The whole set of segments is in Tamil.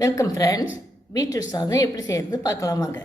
Welcome friends. பீட்ரூட் சாதம் எப்படி செய்கிறது பார்க்கலாம் வாங்க.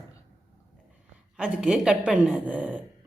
அதுக்கு கட் பண்ணது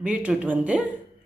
பீட்ரூட் வந்து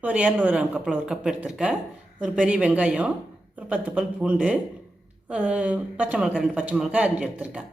ஒரு 200 கிராம் கப்பில் ஒரு கப் எடுத்திருக்கேன். ஒரு பெரிய வெங்காயம், ஒரு 10 பல் பூண்டு, பச்சை மிளகாய் 2 பச்சை மிளகாய் அரிஞ்சு எடுத்திருக்கேன்.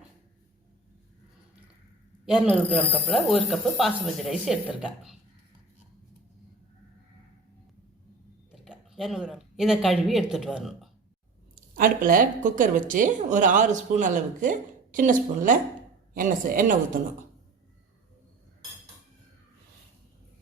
200 கிராம் கப்பில் ஒரு கப்பு பாசுமதி ரைஸ் எடுத்திருக்கேன். 200 கிராம் இதை கழுவி எடுத்துகிட்டு வரணும். அடுப்பில் குக்கர் வச்சு ஒரு 6 ஸ்பூன் அளவுக்கு சின்ன ஸ்பூனில் எண்ணெய் ஊற்றணும்.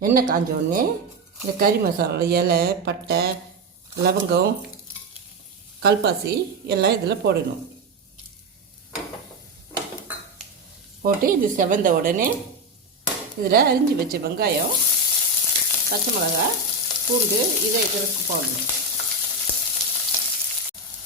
எண்ணெய் காஞ்ச உடனே இந்த கறி மசாலா, இலை, பட்டை, லவங்கம், கல்பாசி எல்லாம் இதில் போடணும். போட்டு இது செவந்த உடனே இதில் அரிஞ்சு வச்ச வெங்காயம், பச்சை மிளகாய், பூண்டு இதை இதற்கு போடணும்.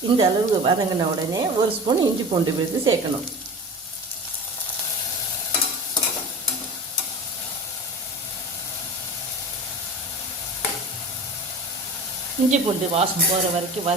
இந்த அளவுக்கு வதங்கின உடனே ஒரு ஸ்பூன் இஞ்சி பூண்டு விழுது சேர்க்கணும். இஞ்சி பூண்டு வாசம் போகிற வரைக்கும்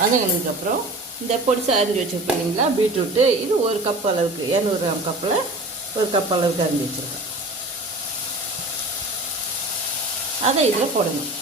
வதங்கினதுக்கப்புறம் இந்த பொடிசாக அரிஞ்சு வச்சுருக்கோம் இல்லைங்களா பீட்ரூட்டு, இது ஒரு கப் அளவுக்கு 200 கிராம் கப்பில் ஒரு கப் அளவுக்கு அரிஞ்சு வச்சுருக்கேன். அதை இதில் போடணும்.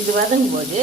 இது வதங்கும் போது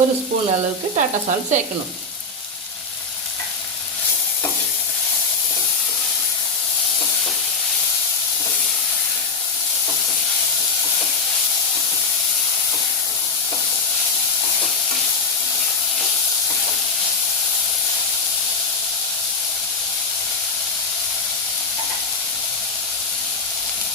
ஒரு ஸ்பூன் அளவுக்கு டாட்டா சால்ட் சேர்க்கணும்.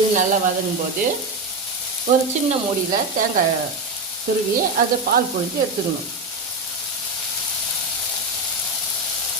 இது நல்லா வதங்கும் போது ஒரு சின்ன மூடியில் தேங்காய் துருவி அதை பால் பொழிஞ்சு எடுத்துக்கணும்.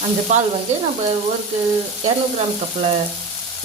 அந்த பால் வந்து நம்ம 200 கிராம் கப்பில்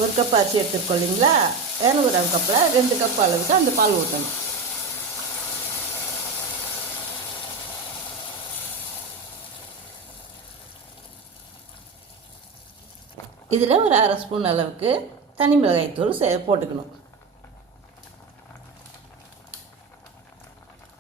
ஒரு கப் அரிசி எடுத்துருக்கோம் இல்லைங்களா, 200 கிராம் கப்பில் 2 கப் அளவுக்கு அந்த பால் ஊற்றணும். இதில் ஒரு 1/2 ஸ்பூன் அளவுக்கு தனி மிளகாய்த்தூள் போட்டுக்கணும்.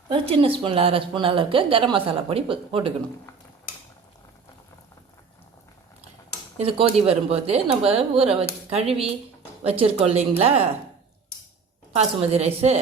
ஒரு சின்ன ஸ்பூனில் 1/2 ஸ்பூன் அளவுக்கு கரம் மசாலா பொடி போட்டுக்கணும். இது கொதி வரும்போது நம்ம கழுவி வச்சுருக்கோம் இல்லைங்களா பாசுமதி ரைஸு,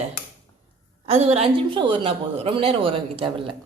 அது ஒரு 5 நிமிஷம் ஊறினா போதும், ரொம்ப நேரம் ஊற வைக்க தேவையில்லை.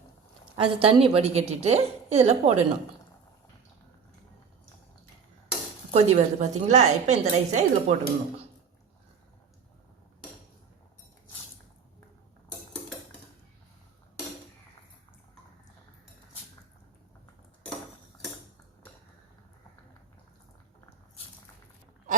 அது தண்ணி வடிகட்டிட்டு இதில் போடணும். கொதி வருது பார்த்தீங்களா, இப்போ இந்த ரைஸை இதில் போட்டுக்கணும்.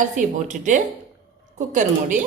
அரிசியை போட்டுட்டு குக்கர் மூடி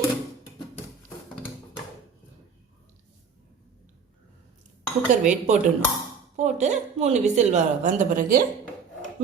குக்கர் வெயிட் போட்டுடணும். போட்டு 3 விசில் வந்த பிறகு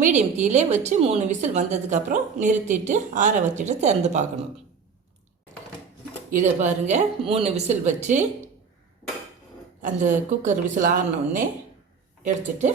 மீடியம் தீயிலே வச்சு 3 விசில் வந்ததுக்கப்புறம் நிறுத்திட்டு ஆற வச்சுட்டு திறந்து பார்க்கணும். இதை பாருங்கள், 3 விசில் வச்சு அந்த குக்கர் விசில் ஆறினோடனே எடுத்துட்டு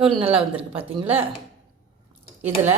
எவ்வளோ நல்லா வந்திருக்கு பார்த்தீங்களா. இதில்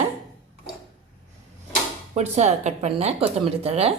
பொடிசாக கட் பண்ண கொத்தமல்லி தழை,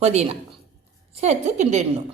புதினா சேர்த்து கிண்டிடணும்.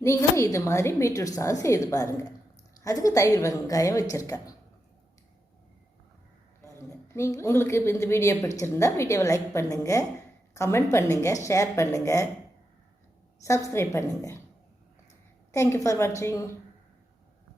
நீங்களும் இது மாதிரி பீட்ரூட் சாதம் செய்து பாருங்கள். அதுக்கு தயிர் வெங்காயம் வச்சுருக்கேன். உங்களுக்கு இந்த வீடியோ பிடிச்சிருந்தா வீடியோவை லைக் பண்ணுங்கள், கமெண்ட் பண்ணுங்கள், ஷேர் பண்ணுங்கள், சப்ஸ்கிரைப் பண்ணுங்கள். தேங்க்யூ ஃபார் வாட்சிங்.